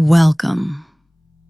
Welcome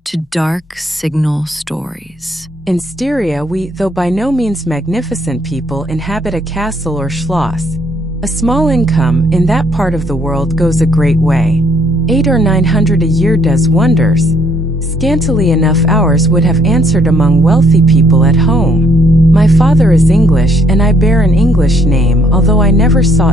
to Dark Signal Stories. In Styria, we, though by no means magnificent people, inhabit a castle or schloss. A small income in that part of the world goes a great way. 800 or 900 a year does wonders. Scantily enough ours would have answered among wealthy people at home. My father is English and I bear an English name, although I never saw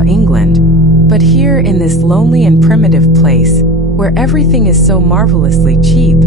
England. But here in this lonely and primitive place, where everything is so marvelously cheap,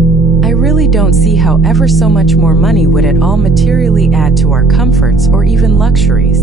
I really don't see how ever so much more money would at all materially add to our comforts or even luxuries.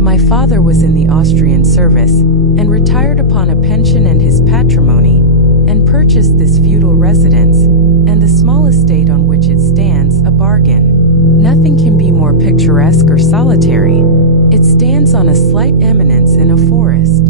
My father was in the Austrian service, and retired upon a pension and his patrimony, and purchased this feudal residence, and the small estate on which it stands, a bargain. Nothing can be more picturesque or solitary. It stands on a slight eminence in a forest.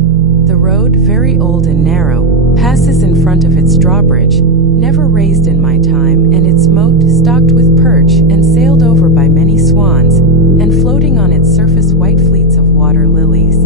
The road, very old and narrow, passes in front of its drawbridge, never raised in my time, and its moat, stocked with perch and sailed over by many swans, and floating on its surface white fleets of water lilies.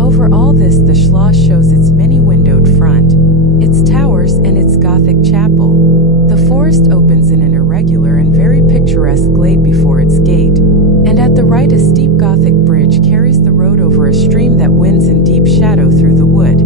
Over all this the schloss shows its many-windowed front, its towers and its Gothic chapel. The forest opens in an irregular and very picturesque glade before its gate, and at the right a steep Gothic bridge carries the road over a stream that winds in deep shadow through the wood.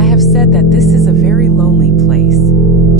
I have said that this is a very lonely place.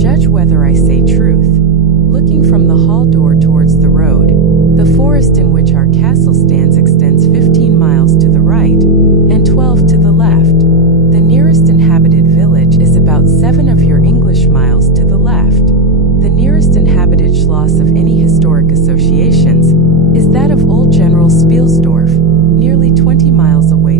Judge whether I say truth. Looking from the hall door towards the road, the forest in which our castle stands extends 15 miles to the right, and 12 to the left. The nearest inhabited village is about 7 of your English miles to the left. The nearest inhabited schloss of any historic associations is that of Old General Spielsdorf, nearly 20 miles away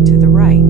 to the right.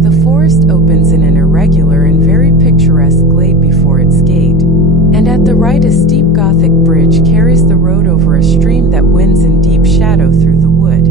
The forest opens in an irregular and very picturesque glade before its gate, and at the right a steep Gothic bridge carries the road over a stream that winds in deep shadow through the wood.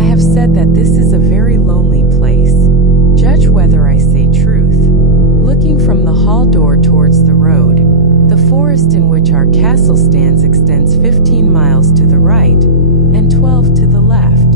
I have said that this is a very lonely place. Judge whether I say truth. Looking from the hall door towards the road, the forest in which our castle stands extends 15 miles to the right, and 12 to the left.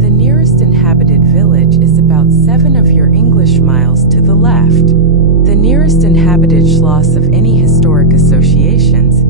The nearest inhabited village is about 7 of your English miles to the left. The nearest inhabited schloss of any historic associations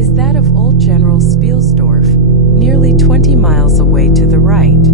is that of Old General Spielsdorf, nearly 20 miles away to the right.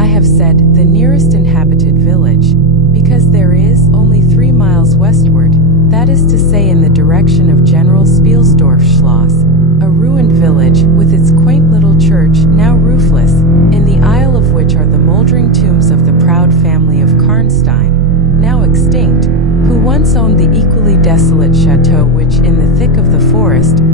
I have said the nearest inhabited village, because there is only 3 miles westward, that is to say in the direction of General Spielsdorf Schloss, a ruined village with its quaint little church, now roofless, in the aisle of which are the moldering tombs of the proud family of Karnstein, now extinct, who once owned the equally desolate chateau which, in the thick of the forest,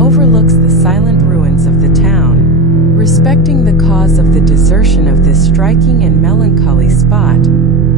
overlooks the silent ruins of the town. Respecting the cause of the desertion of this striking and melancholy spot,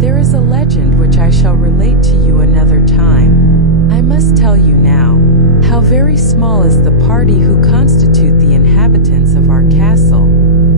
there is a legend which I shall relate to you another time. I must tell you now, how very small is the party who constitute the inhabitants of our castle.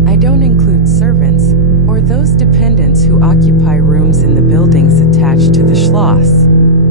I don't include servants, or those dependents who occupy rooms in the buildings attached to the schloss.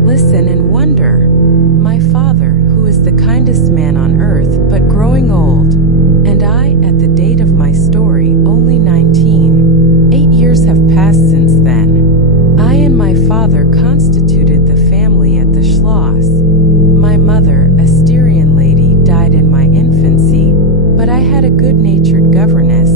Listen and wonder. My father, who is the kindest man on earth but growing old, and I, at the date of my story, only 19. 8 years have passed since then. I and my father constituted the family at the schloss. My mother, a Styrian lady, died in my infancy, but I had a good-natured governess,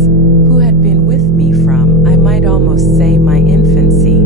who had been with me from, I might almost say, my infancy.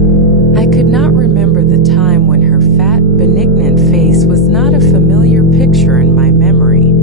I could not remember the time when her fat, benignant face was not a familiar picture in my memory.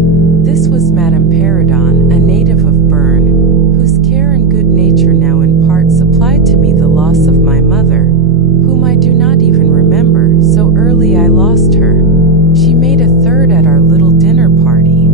This was Madame Peridon, a native of Bern, whose care and good nature now in part supplied to me the loss of my mother, whom I do not even remember, so early I lost her. She made a third at our little dinner party.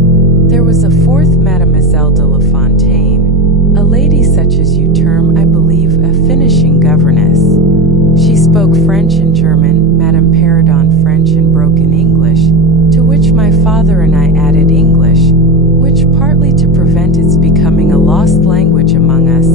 There was a fourth, Mademoiselle de La Fontaine, a lady such as you term, I believe, a finishing governess. She spoke French and German, Madame Peridon French and broken English, to which my father and I added English, which partly to prevent its becoming a lost language among us,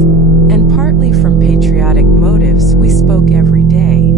and partly from patriotic motives we spoke every day.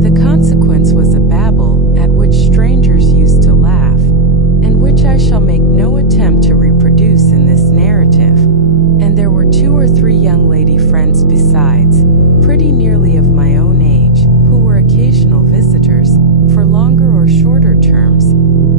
The consequence was a babble, at which strangers used to laugh, and which I shall make no attempt to reproduce in this narrative. And there were 2 or 3 young lady friends besides, pretty nearly of my own age, who were occasional visitors, for longer or shorter terms,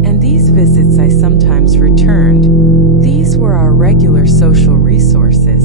and these visitors visits I sometimes returned. These were our regular social resources.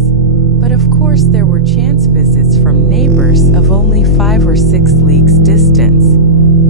But of course there were chance visits from neighbors of only 5 or 6 leagues distance.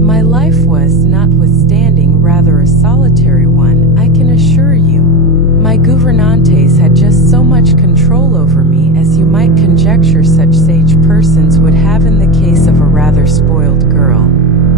My life was, notwithstanding, rather a solitary one, I can assure you. My gouvernantes had just so much control over me as you might conjecture such sage persons would have in the case of a rather spoiled girl,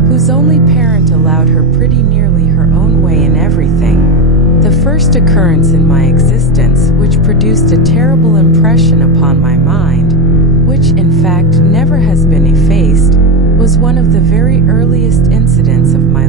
whose only parent allowed her pretty nearly her own way in everything. The first occurrence in my existence which produced a terrible impression upon my mind, which in fact never has been effaced, was one of the very earliest incidents of my